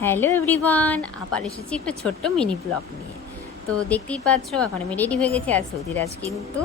Hello everyone, আবার এসেছি একটা ছোট্ট মিনি ব্লগ নিয়ে। তো দেখতেই পাচ্ছ এখন আমি রেডি হয়ে গেছি। আর সৌদিরাজ কিন্তু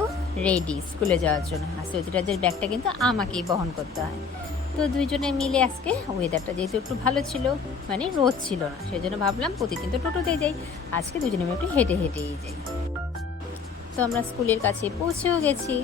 রেডি স্কুলে যাওয়ার জন্য। আর সৌদিরাজের ব্যাগটা কিন্তু আমাকেই বহন করতে হয়। তো দুইজনে মিলে আজকে ওয়েদারটা যেহেতু একটু ভালো ছিল, মানে রোদ ছিল না, সেই জন্য ভাবলাম প্রতিদিন তো টোটোতেই যাই, আজকে দুজনে মিলে একটু হেঁটে হেঁটেই যাই। তো আমরা স্কুলের কাছে পৌঁছেও গেছি।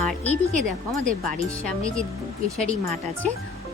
আর এইদিকে দেখো আমাদের বাড়ির সামনে যে বেশারি মাঠ আছে,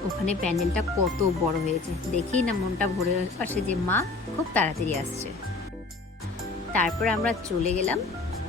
ওখানে প্যান্ডেলটা কত বড় হয়েছে, দেখেই না মনটা ভরে আসে যে মা খুব তাড়াতাড়ি আসছে। তারপর আমরা চলে গেলাম,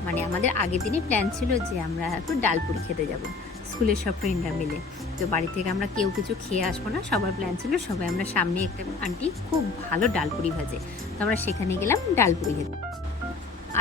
মানে আমাদের আগের দিনই প্ল্যান ছিল যে আমরা একটু ডালপুরি খেতে যাব স্কুলের সব ফ্রেন্ডরা মিলে। তো বাড়ি থেকে আমরা কেউ কিছু খেয়ে আসবো না, সবার প্ল্যান ছিল সবাই আমরা সামনে একটা আন্টি খুব ভালো ডালপুরি ভাজে, তো আমরা সেখানে গেলাম ডালপুরি খেতে।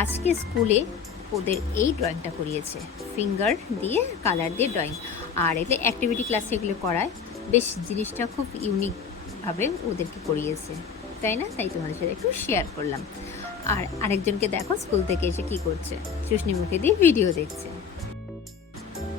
আজকে স্কুলে ওদের এই ড্রয়িংটা করিয়েছে, ফিঙ্গার দিয়ে কালার দিয়ে ড্রয়িং। আর এগুলো অ্যাক্টিভিটি ক্লাসে এগুলো করায়, বেশ জিনিসটা খুব ইউনিকভাবে ওদেরকে করিয়েছে, তাই না? তাই তোমাদের সাথে একটু শেয়ার করলাম। আর আরেকজনকে দেখো স্কুল থেকে এসে কি করছে, চুষনি মুখে দিয়ে ভিডিও দেখছে।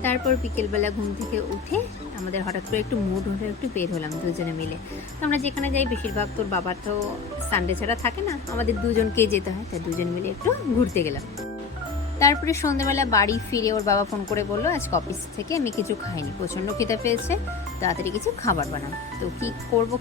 তারপর বিকেলবেলা ঘুম থেকে উঠে আমাদের হঠাৎ করে একটু মুড হলে একটু বের হলাম দুজনে মিলে। তো আমরা যেখানে যাই বেশিরভাগ তোর বাবার তো সানডে ছাড়া থাকে না, আমাদের দুজনকেই যেতে হয়, তাই দুজন মিলে একটু ঘুরতে গেলাম। তারপরে সন্ধ্যেবেলা বাড়ি ফিরে ওর বাবা ফোন করে বললো আজকে অফিস থেকে আমি কিছু খাইনি, প্রচণ্ড খিদে পেয়েছে, তাড়াতাড়ি কিছু খাবার বানাও। তো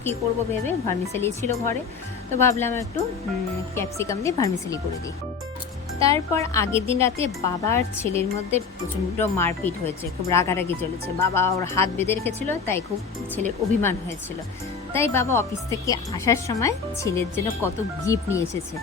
কী করবো ভেবে ভার্মিসেলি ছিল ঘরে, তো ভাবলাম একটু ক্যাপসিকাম দিয়ে ভার্মিসেলি করে দিই। তারপর আগের দিন রাতে বাবার ছেলের মধ্যে প্রচণ্ড মারপিট হয়েছে, খুব রাগারাগি চলেছে, বাবা ওর হাত বেঁধে রেখেছিল, তাই খুব ছেলের অভিমান হয়েছিল। তাই বাবা অফিস থেকে আসার সময় ছেলের জন্য কত গিফট নিয়ে এসেছে,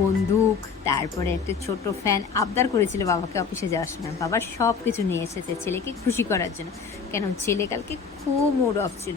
বন্দুক, তারপরে একটা ছোট ফ্যান আবদার করেছিল বাবাকে অফিসে যাওয়ার সময়। বাবা সব কিছু নিয়ে এসেছে ছেলেকে খুশি করার জন্য, কেন ছেলে কালকে খুব মুড অফ ছিল।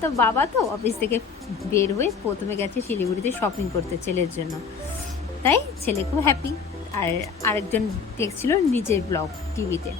তো বাবা তো অফিস থেকে বের হয়ে প্রথমে গেছে শিলিগুড়িতে শপিং করতে ছেলের জন্য, তাই ছেলে খুব হ্যাপি। আর আরেকজন দেখছিল নিজের ব্লগ টিভিতে,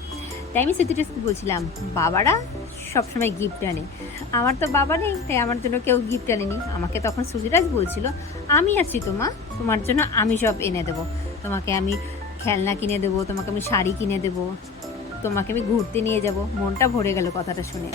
তাই আমি সেতুটা বলছিলাম বাবারা সবসময় গিফট আনে, আমার তো বাবা নেই, তাই আমার জন্য কেউ গিফট আনেনি। আমাকে তখন সুজিরাজ বলছিল আমি আছি তোমার জন্য আমি সব এনে দেবো, তোমাকে আমি খেলনা কিনে দেবো, তোমাকে আমি শাড়ি কিনে দেবো, তোমাকে আমি ঘুরতে নিয়ে যাব। মনটা ভরে গেল কথাটা শুনে।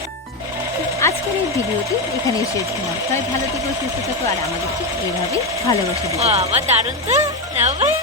আজকের এই ভিডিওটি এখানেই শেষ করলাম। তাই ভালো থেকো, সুস্থ থেকো, আর আমাদেরকে এইভাবেই ভালোবাসা দিও। বাবা দারুণ তো না ভাই,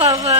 বাবা।